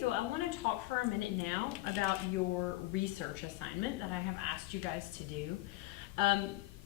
so I want to talk for a minute now about your research assignment that I have asked you guys to do.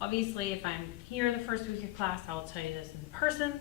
Obviously, if I'm here the first week of class, I will tell you this in person,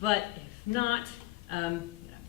but if not,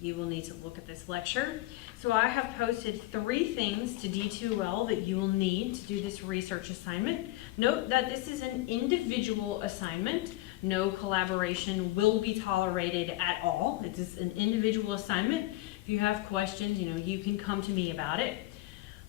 you will need to look at this lecture. So I have posted 3 things to D2L that you will need to do this research assignment. Note that this is an individual assignment. No collaboration will be tolerated at all. It is an individual assignment. If you have questions, you can come to me about it.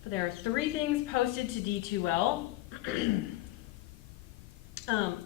But there are 3 things posted to D2L.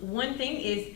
One thing is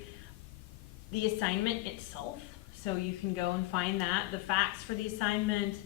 the assignment itself. So you can go and find that, the facts for the assignment,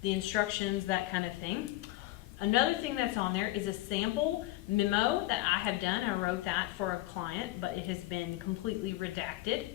the instructions, that kind of thing. Another thing that's on there is a sample memo that I have done. I wrote that for a client, but it has been completely redacted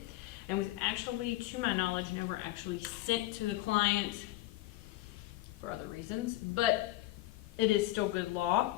and was actually, to my knowledge, never actually sent to the client for other reasons, but it is still good law.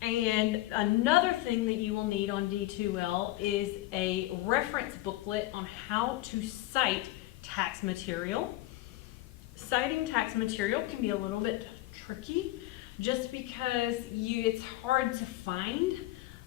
And another thing that you will need on D2L is a reference booklet on how to cite tax material. Citing tax material can be a little bit tricky just because it's hard to find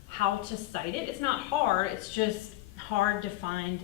how to cite it. It's not hard, it's just hard to find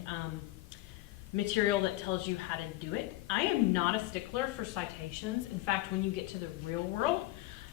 material that tells you how to do it. I am not a stickler for citations. In fact, when you get to the real world,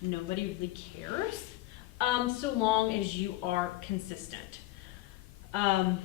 nobody really cares. So long as you are consistent and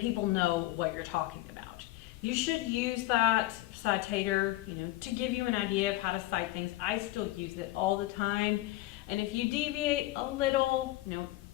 people know what you're talking about. You should use that citator, to give you an idea of how to cite things. I still use it all the time. And if you deviate a little,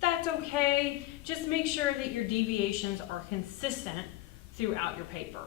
that's okay. Just make sure that your deviations are consistent throughout your paper.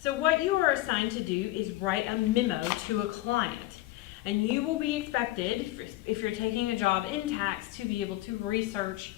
So what you are assigned to do is write a memo to a client. And you will be expected, if you're taking a job in tax, to be able to research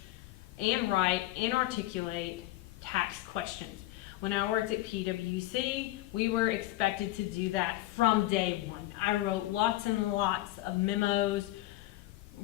and write and articulate tax questions. When I worked at PwC, we were expected to do that from day one. I wrote lots and lots of memos,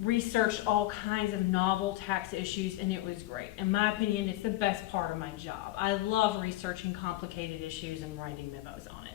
researched all kinds of novel tax issues, and it was great. In my opinion, it's the best part of my job. I love researching complicated issues and writing memos on it.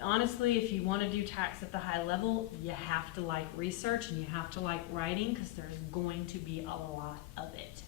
Honestly, if you want to do tax at the high level, you have to like research and you have to like writing because there's going to be a lot of it.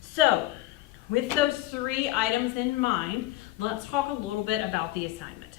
So, with those 3 items in mind, let's talk a little bit about the assignment.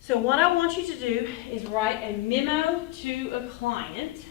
So what I want you to do is write a memo to a client,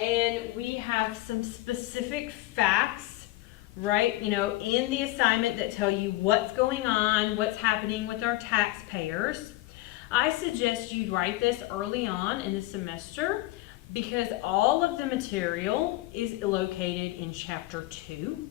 and we have some specific facts, right, in the assignment that tell you what's going on, what's happening with our taxpayers. I suggest you write this early on in the semester because all of the material is located in Chapter 2.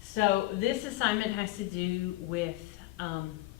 So this assignment has to do with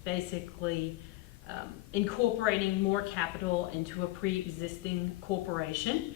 basically incorporating more capital into a pre-existing corporation,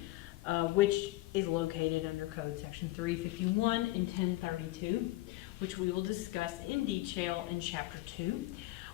which is located under Code Section 351 and 1032, which we will discuss in detail in Chapter 2,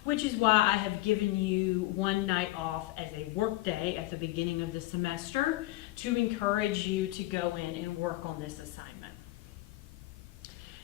which is why I have given you one night off as a work day at the beginning of the semester to encourage you to go in and work on this assignment.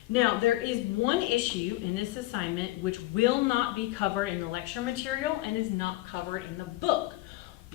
Now, there is one issue in this assignment which will not be covered in the lecture material and is not covered in the book.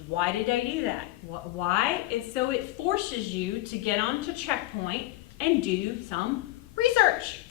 Why did I do that? Why? It's so it forces you to get onto Checkpoint and do some research.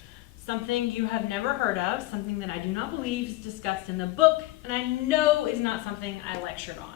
Something you have never heard of, something that I do not believe is discussed in the book, and I know is not something I lectured on.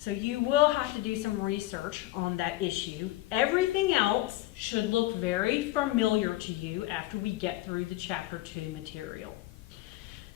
So you will have to do some research on that issue. Everything else should look very familiar to you after we get through the Chapter 2 material.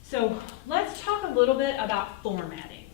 So let's talk a little bit about formatting.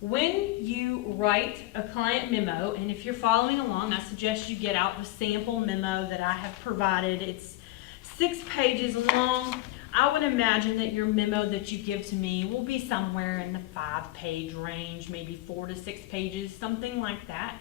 When you write a client memo, and if you're following along, I suggest you get out the sample memo that I have provided. It's 6 pages long. I would imagine that your memo that you give to me will be somewhere in the 5-page range, maybe 4 to 6 pages, something like that,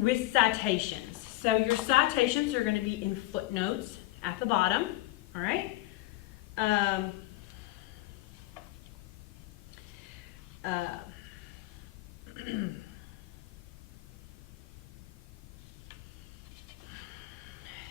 with citations. So your citations are going to be in footnotes at the bottom, all right?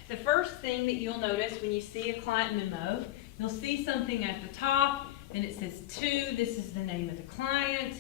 The first thing that you'll notice when you see a client memo, you'll see something at the top, and it says to, this is the name of the client,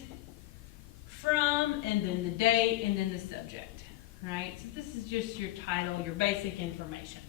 from, and then the date, and then the subject, right? So this is just your title, your basic information.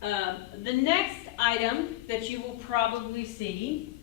The next item that you will probably see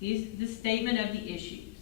is the statement of the issues,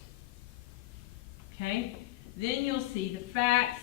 okay? Then you'll see the facts.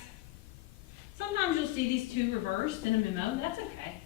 Sometimes you'll see these two reversed in a memo. That's okay.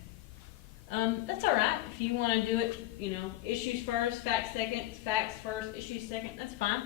That's all right. If you want to do it, you know, issues first, facts second, facts first, issues second, that's fine.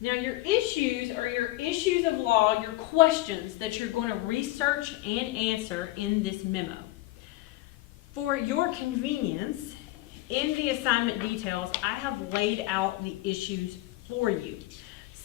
Now your issues are your issues of law, your questions that you're going to research and answer in this memo. For your convenience, in the assignment details, I have laid out the issues for you.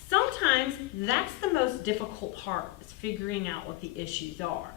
Sometimes that's the most difficult part, is figuring out what the issues are.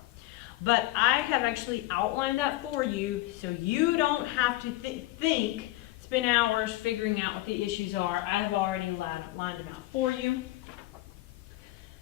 But I have actually outlined that for you so you don't have to spend hours figuring out what the issues are. I have already lined them out for you.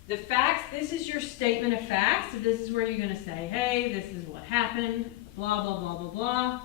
The facts, this is your statement of facts. So this is where you're going to say, hey, this is what happened, blah, blah, blah, blah, blah.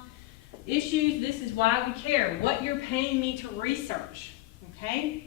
Issues, this is why we care, what you're paying me to research, okay?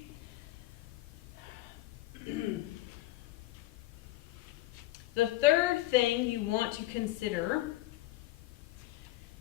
The third thing you want to consider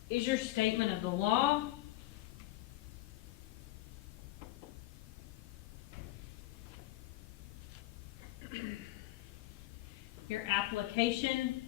is your statement of the law, your application,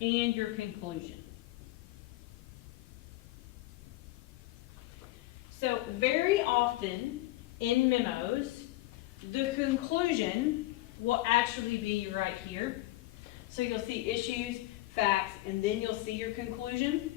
and your conclusion. So very often in memos, the conclusion will actually be right here. So you'll see issues, facts, and then you'll see your conclusion.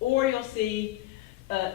Or you'll see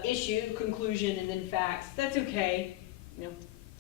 issue, conclusion, and then facts. That's okay. You know,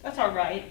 that's all right.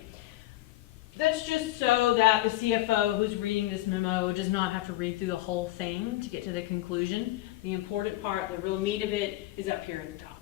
That's just so that the CFO who's reading this memo does not have to read through the whole thing to get to the conclusion. The important part, the real meat of it, is up here at the top.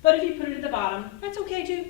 But if you put it at the bottom, that's okay too.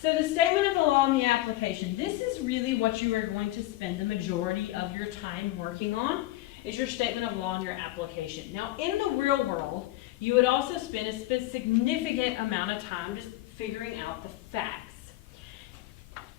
So the statement of the law and the application, this is really what you are going to spend the majority of your time working on, is your statement of law and your application. Now, in the real world, you would also spend a significant amount of time just figuring out the facts.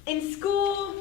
In school,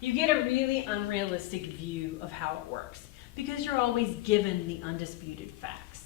you get a really unrealistic view of how it works because you're always given the undisputed facts.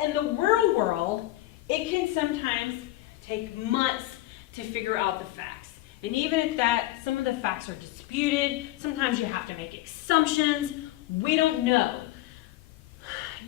In the real world, it can sometimes take months to figure out the facts. And even at that, some of the facts are disputed. Sometimes you have to make assumptions. We don't know.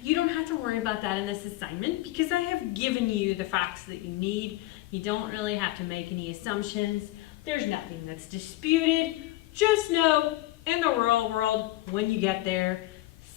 You don't have to worry about that in this assignment because I have given you the facts that you need. You don't really have to make any assumptions. There's nothing that's disputed. Just know, in the real world, when you get there,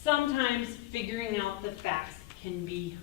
sometimes figuring out the facts can be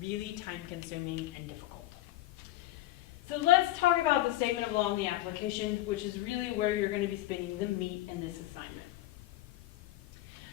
really time-consuming and difficult. So let's talk about the statement of law and the application, which is really where you're going to be spending the meat in this assignment.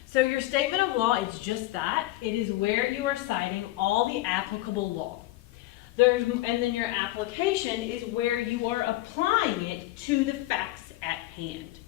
So your statement of law is just that. It is where you are citing all the applicable law. And then your application is where you are applying it to the facts at hand.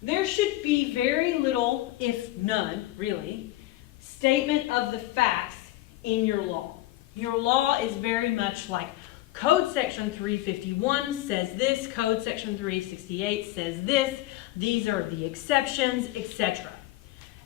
There should be very little, if none, really, statement of the facts in your law. Your law is very much like Code Section 351 says this, Code Section 368 says this, these are the exceptions, etc.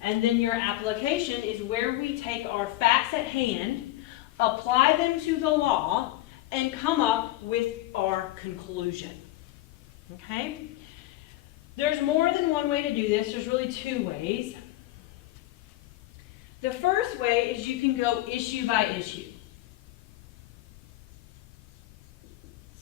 And then your application is where we take our facts at hand, apply them to the law, and come up with our conclusion. Okay? There's more than one way to do this. There's really two ways. The first way is you can go issue by issue.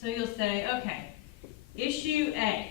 So you'll say, okay, issue A.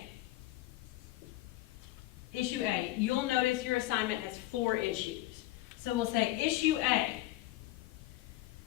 Issue A. You'll notice your assignment has 4 issues. So we'll say issue A.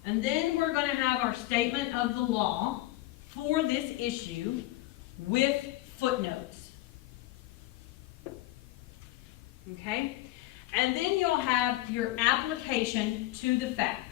And then we're going to have our statement of the law for this issue with footnotes. Okay? And then you'll have your application to the facts.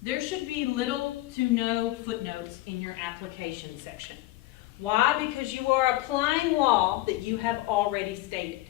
There should be little to no footnotes in your application section. Why? Because you are applying law that you have already stated.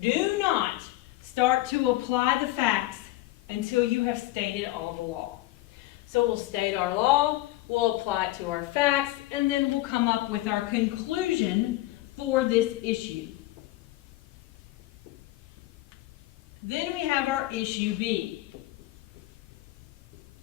Do not start to apply the facts until you have stated all the law. So we'll state our law, we'll apply it to our facts, and then we'll come up with our conclusion for this issue. Then we have our issue B.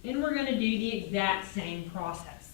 And we're going to do the exact same process.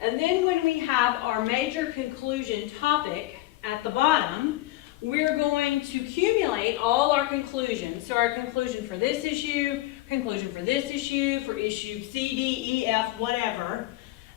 And then when we have our major conclusion topic at the bottom, we're going to accumulate all our conclusions. So our conclusion for this issue, conclusion for this issue, for issue C, D, E, F, whatever,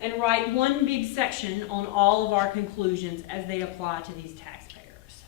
and write one big section on all of our conclusions as they apply to these taxpayers.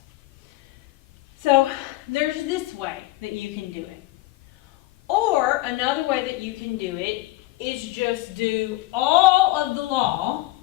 So there's this way that you can do it. Or another way that you can do it is just do all of the law.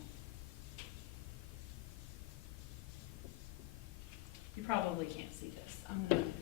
You probably can't see this. I'm going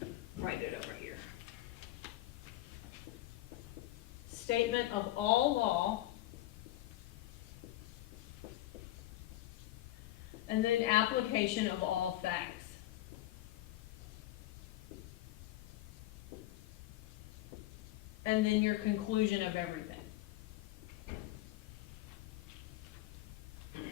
to write it over here. Statement of all law. And then application of all facts. And then your conclusion of everything.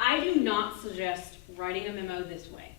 I do not suggest writing a memo this way.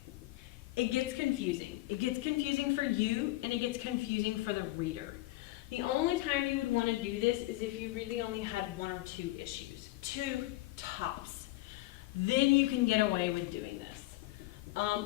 It gets confusing. It gets confusing for you, and it gets confusing for the reader. The only time you would want to do this is if you really only had one or two issues. Two tops. Then you can get away with doing this.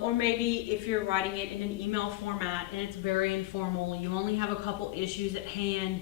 Or maybe if you're writing it in an email format and it's very informal, you only have a couple issues at hand,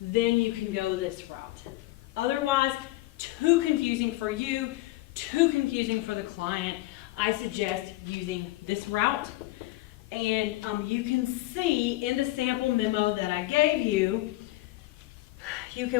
then you can go this route. Otherwise, too confusing for you, too confusing for the client. I suggest using this route. And you can see in the sample memo that I gave you,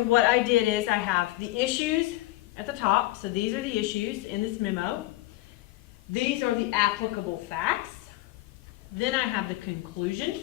what I did is I have the issues at the top. So these are the issues in this memo. These are the applicable facts. Then I have the conclusion.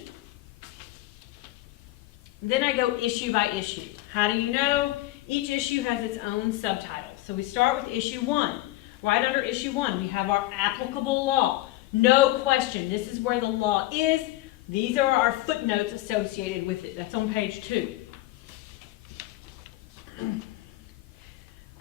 Then I go issue by issue. How do you know? Each issue has its own subtitle. So we start with issue 1. Right under issue 1, we have our applicable law. No question. This is where the law is. These are our footnotes associated with it. That's on page 2.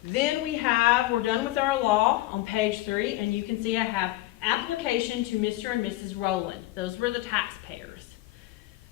Then we're done with our law on page 3, and you can see I have application to Mr. and Mrs. Rowland. Those were the taxpayers.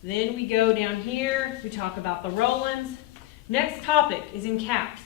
Then we go down here, we talk about the Rowlands. Next topic is in caps,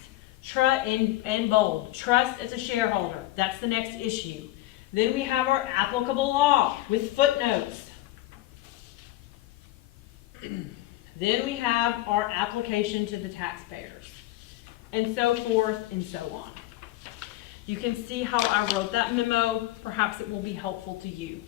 and bold. Trust as a shareholder. That's the next issue. Then we have our applicable law with footnotes. Then we have our application to the taxpayers. And so forth and so on. You can see how I wrote that memo. Perhaps it will be helpful to you.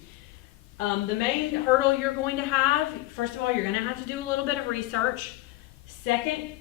The main hurdle you're going to have, first of all, you're going to have to do a little bit of research. Second,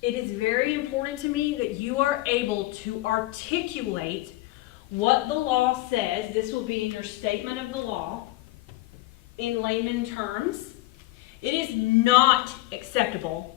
it is very important to me that you are able to articulate what the law says. This will be in your statement of the law in layman terms. It is not acceptable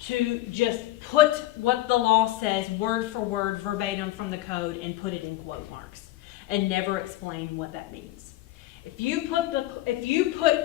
to just put what the law says word for word verbatim from the code and put it in quote marks and never explain what that means. If you put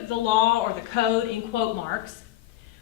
the law or the code in quote marks,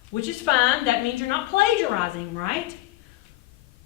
which is fine, that means you're not plagiarizing, right?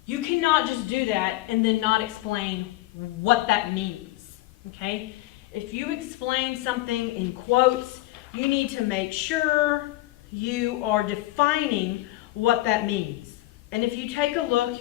You cannot just do that and then not explain what that means, okay? If you explain something in quotes, you need to make sure you are defining what that means. And if you take a look,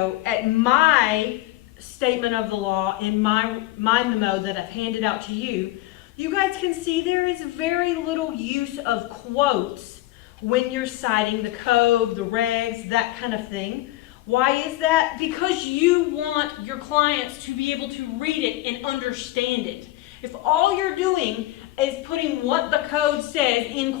at my statement of the law in my memo that I've handed out to you, you guys can see there is very little use of quotes when you're citing the code, the regs, that kind of thing. Why is that? Because you want your clients to be able to read it and understand it. If all you're doing is putting what the code says in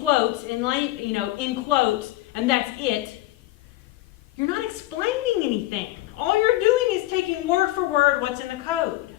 quotes, in quotes, and that's it, you're not explaining anything. All you're doing is taking word for word what's in the code.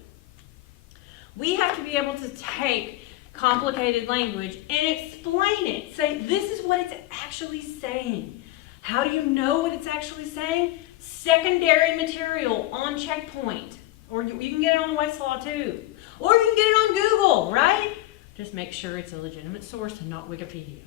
We have to be able to take complicated language and explain it. Say, this is what it's actually saying. How do you know what it's actually saying? secondary material on checkpoint. Or you can get it on Westlaw too. Or you can get it on Google, right? Just make sure it's a legitimate source and not Wikipedia.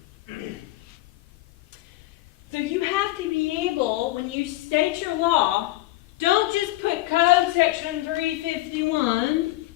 So you have to be able, when you state your law, don't just put code section 351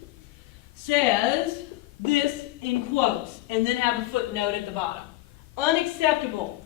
says this in quotes and then have a footnote at the bottom. Unacceptable.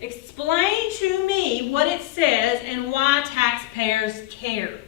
Explain to me what it says and why taxpayers care.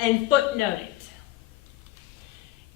And footnote it.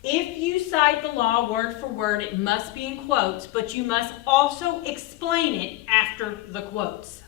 If you cite the law word for word, it must be in quotes, but you must also explain it after the quotes.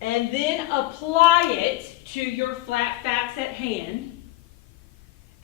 And then apply it to your flat facts at hand.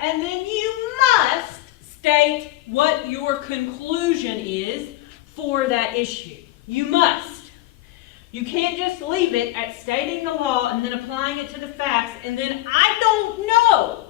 And then you must state what your conclusion is for that issue. You must. You can't just leave it at stating the law and then applying it to the facts, and then I don't know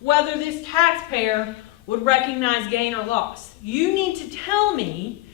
whether this taxpayer would recognize gain or loss. You need to tell me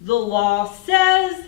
the law says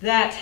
that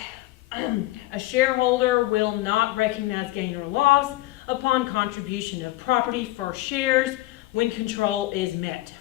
a shareholder will not recognize gain or loss upon contribution of property for shares when control is met.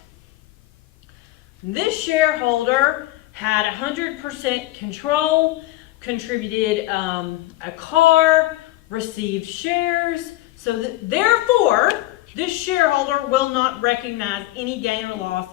This shareholder had 100% control, contributed a car, received shares, so that therefore this shareholder will not recognize any gain or loss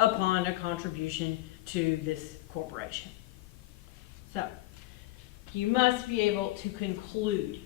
upon a contribution to this corporation. So you must be able to conclude.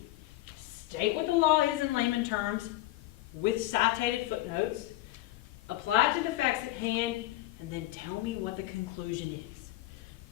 State what the law is in layman terms with citated footnotes, apply it to the facts at hand, and then tell me what the conclusion is.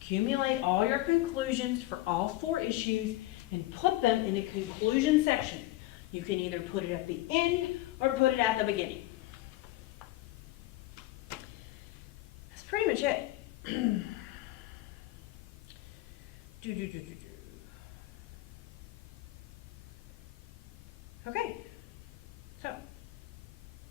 Accumulate all your conclusions for all 4 issues and put them in a conclusion section. You can either put it at the end or put it at the beginning. That's pretty much it.